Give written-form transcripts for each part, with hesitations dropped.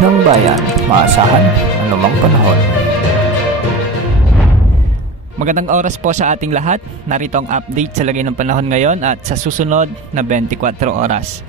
ng bayan, maasahan anumang panahon. Magandang oras po sa ating lahat. Narito ang update sa lagay ng panahon ngayon at sa susunod na 24 oras.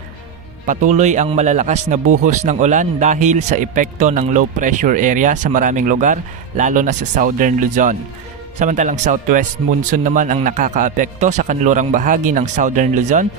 Patuloy ang malalakas na buhos ng ulan dahil sa epekto ng low pressure area sa maraming lugar, lalo na sa southern Luzon. Samantalang southwest monsoon naman ang nakakaapekto sa kanlurang bahagi ng southern Luzon,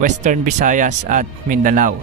western Visayas at Mindanao.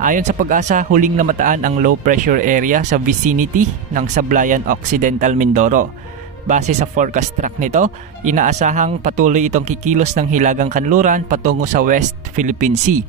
Ayon sa Pag-asa, huling namataan ang low pressure area sa vicinity ng Sablayan Occidental, Mindoro. Base sa forecast track nito, inaasahang patuloy itong kikilos ng hilagang kanluran patungo sa West Philippine Sea.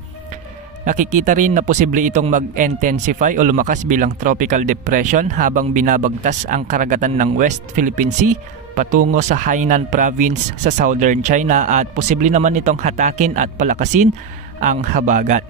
Nakikita rin na posible itong mag-intensify o lumakas bilang tropical depression habang binabagtas ang karagatan ng West Philippine Sea patungo sa Hainan Province sa southern China at posible naman itong hatakin at palakasin ang habagat.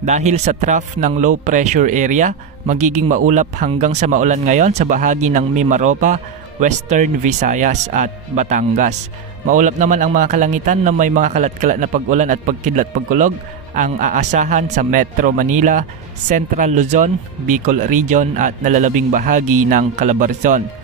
Dahil sa trough ng low pressure area, magiging maulap hanggang sa maulan ngayon sa bahagi ng Mimaropa, Western Visayas at Batangas. Maulap naman ang mga kalangitan na may mga kalat-kalat na pag-ulan at pagkidlat-pagkulog ang aasahan sa Metro Manila, Central Luzon, Bicol Region at nalalabing bahagi ng Calabarzon.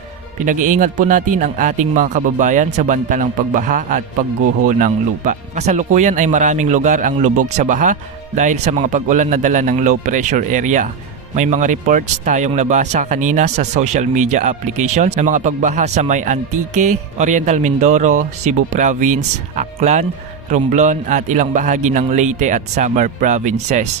Pinag-iingat po natin ang ating mga kababayan sa banta ng pagbaha at pagguho ng lupa. Kasalukuyan ay maraming lugar ang lubog sa baha dahil sa mga pag-ulan na dala ng low pressure area. May mga reports tayong nabasa kanina sa social media applications na mga pagbaha sa may Antique, Oriental Mindoro, Cebu Province, Aklan, Romblon at ilang bahagi ng Leyte at Samar Provinces.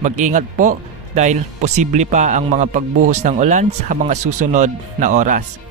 Mag-ingat po dahil posible pa ang mga pagbuhos ng ulan sa mga susunod na oras.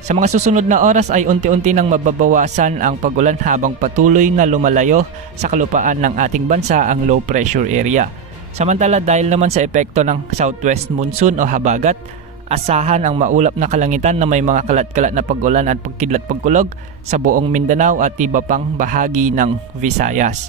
Sa mga susunod na oras ay unti-unti nang mababawasan ang pag-ulan habang patuloy na lumalayo sa kalupaan ng ating bansa ang low pressure area. Samantala dahil naman sa epekto ng southwest monsoon o habagat, asahan ang maulap na kalangitan na may mga kalat-kalat na pag-ulan at pagkidlat-pagkulog sa buong Mindanao at iba pang bahagi ng Visayas.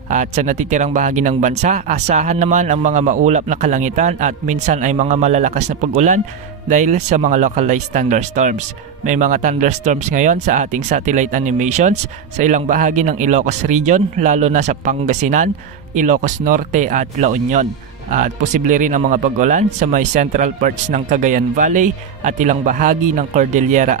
At sa natitirang bahagi ng bansa, asahan naman ang mga maulap na kalangitan at minsan ay mga malalakas na pag-ulan dahil sa mga localized thunderstorms. May mga thunderstorms ngayon sa ating satellite animations sa ilang bahagi ng Ilocos Region, lalo na sa Pangasinan, Ilocos Norte at La Union. At posible rin ang mga pag-ulan sa may central parts ng Cagayan Valley at ilang bahagi ng Cordillera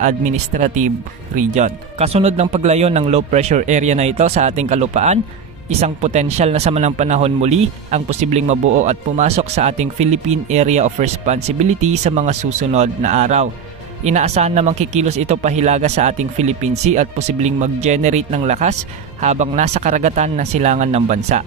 Administrative Region. Kasunod ng paglayo ng low pressure area na ito sa ating kalupaan, isang potensyal na sama ng panahon muli ang posibleng mabuo at pumasok sa ating Philippine Area of Responsibility sa mga susunod na araw. Inaasahan namang kikilos ito pahilaga sa ating Philippine Sea at posibleng mag-generate ng lakas habang nasa karagatan ng silangan ng bansa.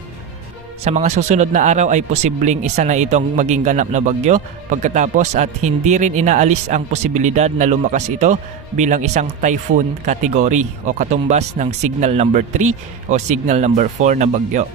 Sa mga susunod na araw ay posibleng isa na itong maging ganap na bagyo pagkatapos at hindi rin inaalis ang posibilidad na lumakas ito bilang isang typhoon category o katumbas ng signal number 3 o signal number 4 na bagyo.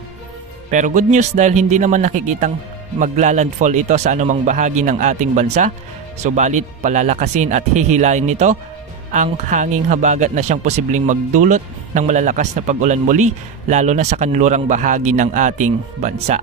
Pero good news dahil hindi naman nakikitang maglalandfall ito sa anumang bahagi ng ating bansa, subalit palalakasin at hihilain nito ang hanging habagat na siyang posibleng magdulot ng malalakas na pag-ulan muli lalo na sa kanlurang bahagi ng ating bansa.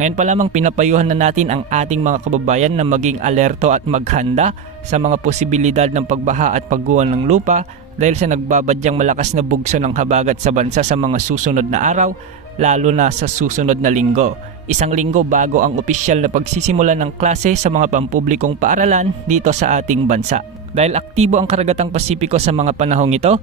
Ngayon pa lamang pinapayuhan na natin ang ating mga kababayan na maging alerto at maghanda sa mga posibilidad ng pagbaha at pagguho ng lupa dahil sa nagbabadyang malakas na bugso ng habagat sa bansa sa mga susunod na araw, lalo na sa susunod na linggo. Isang linggo bago ang opisyal na pagsisimula ng klase sa mga pampublikong paaralan dito sa ating bansa. Dahil aktibo ang karagatang Pasipiko sa mga panahong ito,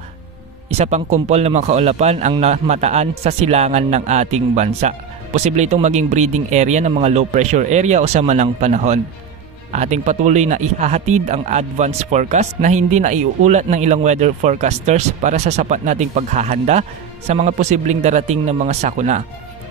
isa pang kumpol ng mga kaulapan ang namataan sa silangan ng ating bansa. Posible itong maging breeding area ng mga low pressure area o sama ng panahon. Ating patuloy na ihahatid ang advance forecast na hindi na iuulat ng ilang weather forecasters para sa sapat nating paghahanda sa mga posibleng darating na mga sakuna.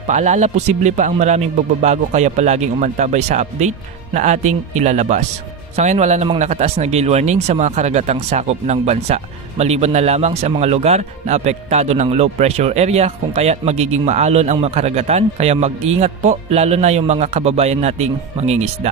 Paalala, posible pa ang maraming pagbabago kaya palaging umantabay sa update na ating ilalabas. Sa ngayon wala namang nakataas na gale warning sa mga karagatang sakop ng bansa, maliban na lamang sa mga lugar na apektado ng low pressure area kung kaya't magiging maalon ang mga karagatan, kaya mag-ingat po lalo na yung mga kababayan nating mangingisda.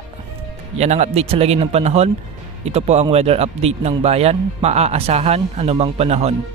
Yan ang update sa lagay ng panahon. Ito po ang weather update ng bayan, maaasahan anumang panahon.